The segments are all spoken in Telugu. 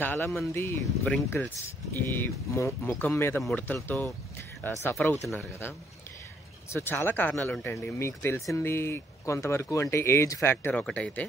చాలామంది వ్రింకిల్స్ ఈ ముఖం మీద ముడతలతో సఫర్ అవుతున్నారు కదా. సో చాలా కారణాలు ఉంటాయండి. మీకు తెలిసింది కొంతవరకు అంటే ఏజ్ ఫ్యాక్టర్ ఒకటైతే,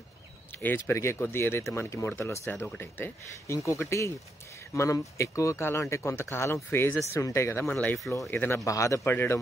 ఏజ్ పెరిగే కొద్దీ ఏదైతే మనకి ముడతలు వస్తాయి అదొకటైతే, ఇంకొకటి మనం ఎక్కువ కాలం అంటే కొంతకాలం ఫేజెస్ ఉంటాయి కదా మన లైఫ్లో. ఏదైనా బాధపడడం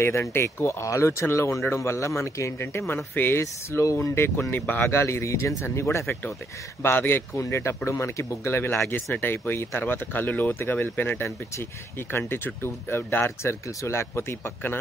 లేదంటే ఎక్కువ ఆలోచనలో ఉండడం వల్ల మనకి ఏంటంటే మన ఫేస్లో ఉండే కొన్ని భాగాలు, ఈ రీజియన్స్ అన్నీ కూడా ఎఫెక్ట్ అవుతాయి. బాధగా ఎక్కువ ఉండేటప్పుడు మనకి బుగ్గలు అవి లాగేసినట్టు అయిపోయి, తర్వాత కళ్ళు లోతుగా వెళ్ళిపోయినట్టు అనిపించి, ఈ కంటి చుట్టూ డార్క్ సర్కిల్స్, లేకపోతే ఈ పక్కన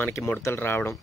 మనకి ముడతలు రావడం,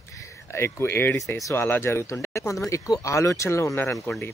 ఎక్కువ ఏడిస్తాయి. సో అలా జరుగుతుంటే కొంతమంది ఎక్కువ ఆలోచనలో ఉన్నారనుకోండి,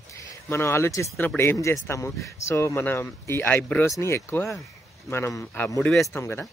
మనం ఆలోచిస్తున్నప్పుడు ఏం చేస్తాము, సో మన ఈ ఐబ్రోస్ని ఎక్కువ మనం ముడి వేస్తాం కదా.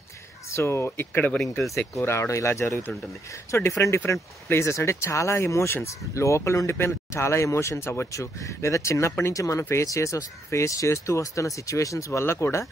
సో ఇక్కడ వ్రింకిల్స్ ఎక్కువ రావడం ఇలా జరుగుతుంటుంది. సో డిఫరెంట్ ప్లేసెస్ అంటే చాలా ఎమోషన్స్ లోపల ఉండిపోయిన చాలా ఎమోషన్స్ అవ్వచ్చు, లేదా చిన్నప్పటి నుంచి మనం ఫేస్ చేస్తూ వస్తున్న సిచ్యువేషన్స్ వల్ల కూడా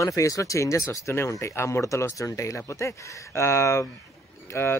మన ఫేస్లో చేంజెస్ వస్తూనే ఉంటాయి. ఆ ముడతలు వస్తుంటాయి, లేకపోతే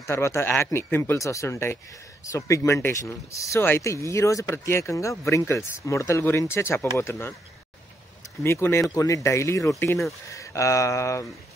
తర్వాత యాక్ని, పింపుల్స్ వస్తుంటాయి, సో పిగ్మెంటేషన్. సో అయితే ఈరోజు ప్రత్యేకంగా వ్రింకిల్స్, ముడతల గురించే చెప్పబోతున్నా. మీకు నేను కొన్ని డైలీ రొటీన్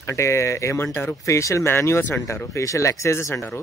అంటే ఏమంటారు, ఫేషియల్ మాన్యూవర్స్ అంటారు, ఫేషియల్ ఎక్సర్సైజెస్ అంటారు,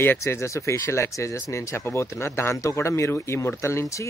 ఐ ఎక్సర్సైజెస్, ఫేషియల్ ఎక్సర్సైజెస్ నేను చెప్పబోతున్నా. దాంతో కూడా మీరు ఈ ముడతల నుంచి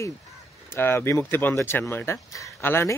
విముక్తి పొందొచ్చు అనమాట. అలానే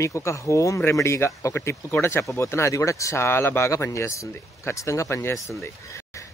మీకు ఒక హోమ్ రెమెడీగా ఒక టిప్ కూడా చెప్పబోతున్నా. అది కూడా చాలా బాగా పనిచేస్తుంది, ఖచ్చితంగా పనిచేస్తుంది.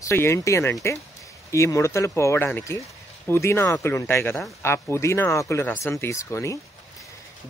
సో ఏంటి అని అంటే, ఈ ముడతలు పోవడానికి పుదీనా ఆకులు ఉంటాయి కదా, ఆ పుదీనా ఆకులు రసం తీసుకొని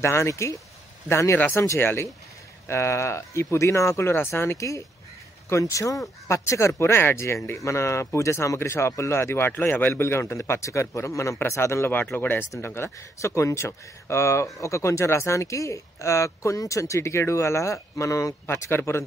దాన్ని రసం చేయాలి. ఈ పుదీనా ఆకుల రసానికి కొంచెం పచ్చకర్పూరం యాడ్ చేయండి. మన పూజ సామాగ్రి షాపుల్లో అది వాటిలో అవైలబుల్గా ఉంటుంది పచ్చకర్పూరం. మనం ప్రసాదంలో వాటిలో కూడా వేస్తుంటాం కదా. సో కొంచెం రసానికి కొంచెం చిటికెడు అలా మనం పచ్చకర్పూరం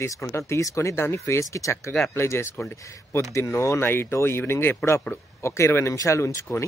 తీసుకొని దాన్ని ఫేస్కి చక్కగా అప్లై చేసుకోండి. పొద్దున్నో నైటో ఈవినింగ్ ఎప్పుడో అప్పుడు ఒక 20 నిమిషాలు ఉంచుకొని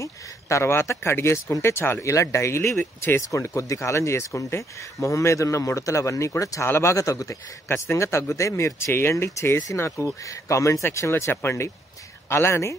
తర్వాత కడిగేసుకుంటే చాలు. ఇలా డైలీ చేసుకోండి, కొద్ది కాలం చేసుకుంటే మొహం మీద ఉన్న ముడతలు అవన్నీ కూడా చాలా బాగా తగ్గుతాయి, ఖచ్చితంగా తగ్గుతాయి. మీరు చేయండి, చేసి నాకు కామెంట్ సెక్షన్లో చెప్పండి. అలానే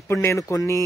ఇప్పుడు నేను కొన్ని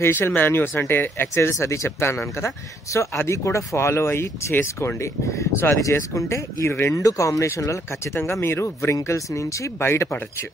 ఫేషియల్ మాన్యూవర్స్ అంటే ఎక్సర్సైజెస్ అది చెప్తాను కదా, సో అది కూడా ఫాలో అయ్యి చేసుకోండి. సో అది చేసుకుంటే ఈ రెండు కాంబినేషన్లలో ఖచ్చితంగా మీరు వ్రింకిల్స్ నుంచి బయటపడచ్చు.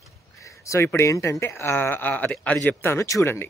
సో ఇప్పుడు ఏంటంటే అది చెప్తాను, చూడండి.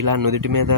ఇలా నుదుటి మీద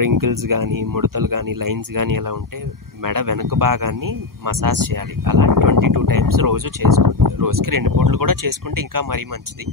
రింకిల్స్ కానీ, ముడతలు కానీ, లైన్స్ కానీ ఎలా ఉంటే మెడ వెనక భాగాన్ని మసాజ్ చేయాలి. అలా 22 టైమ్స్ రోజు చేసుకోండి. రోజుకి 2 పూటలు కూడా చేసుకుంటే ఇంకా మరీ మంచిది.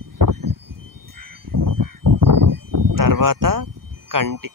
తర్వాత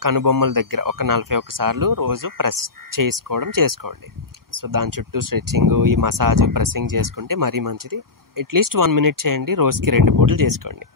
కనుబొమ్మల దగ్గర ఒక 41 సార్లు రోజు ప్రెస్ చేసుకోండి. సో దాని చుట్టూ స్ట్రెచ్చింగ్, ఈ మసాజ్, ప్రెస్సింగ్ చేసుకుంటే మరీ మంచిది. అట్లీస్ట్ 1 మినిట్ చేయండి, రోజుకి 2 పూటలు చేసుకోండి.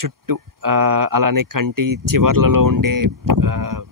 చుట్టూ అలానే కంటి చివర్లలో ఉండే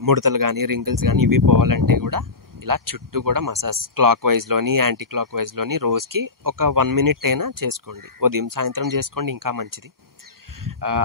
ముడతలు కానీ, రింకిల్స్ కానీ ఇవి పోవాలంటే కూడా ఇలా చుట్టూ కూడా మసాజ్ క్లాక్ వైజ్లోని, యాంటీ క్లాక్ వైజ్లోని రోజుకి ఒక 1 మినిట్ అయినా చేసుకోండి. ఉదయం సాయంత్రం చేసుకోండి, ఇంకా మంచిది.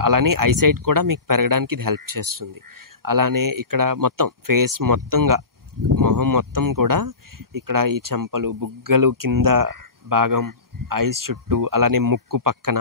అలానే ఐసైట్ కూడా మీకు పెరగడానికి ఇది హెల్ప్ చేస్తుంది. అలానే ఇక్కడ మొత్తం ఫేస్ మొత్తంగా, మొహం మొత్తం కూడా ఇక్కడ ఈ చెంపలు, బుగ్గలు కింద భాగం, ఐస్ చుట్టూ, అలానే ముక్కు పక్కన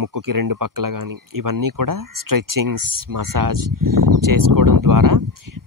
ముక్కుకి 2 పక్కల కానీ ఇవన్నీ కూడా స్ట్రెచ్చింగ్స్, మసాజ్ చేసుకోవడం ద్వారా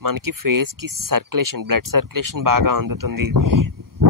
మనకి ఫేస్కి బ్లడ్ సర్క్యులేషన్ బాగా అందుతుంది.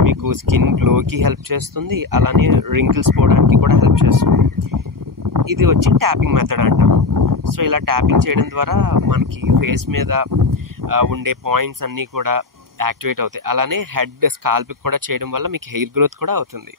మీకు స్కిన్ గ్లోకి హెల్ప్ చేస్తుంది, అలానే రింకిల్స్ పోవడానికి కూడా హెల్ప్ చేస్తుంది. ఇది వచ్చి ట్యాపింగ్ మెథడ్ అంటాము. సో ఇలా ట్యాపింగ్ చేయడం ద్వారా మనకి ఫేస్ మీద ఉండే పాయింట్స్ అన్నీ కూడా యాక్టివేట్ అవుతాయి. అలానే హెడ్ స్కాల్ప్ కూడా చేయడం వల్ల మీకు హెయిర్ గ్రోత్ కూడా అవుతుంది.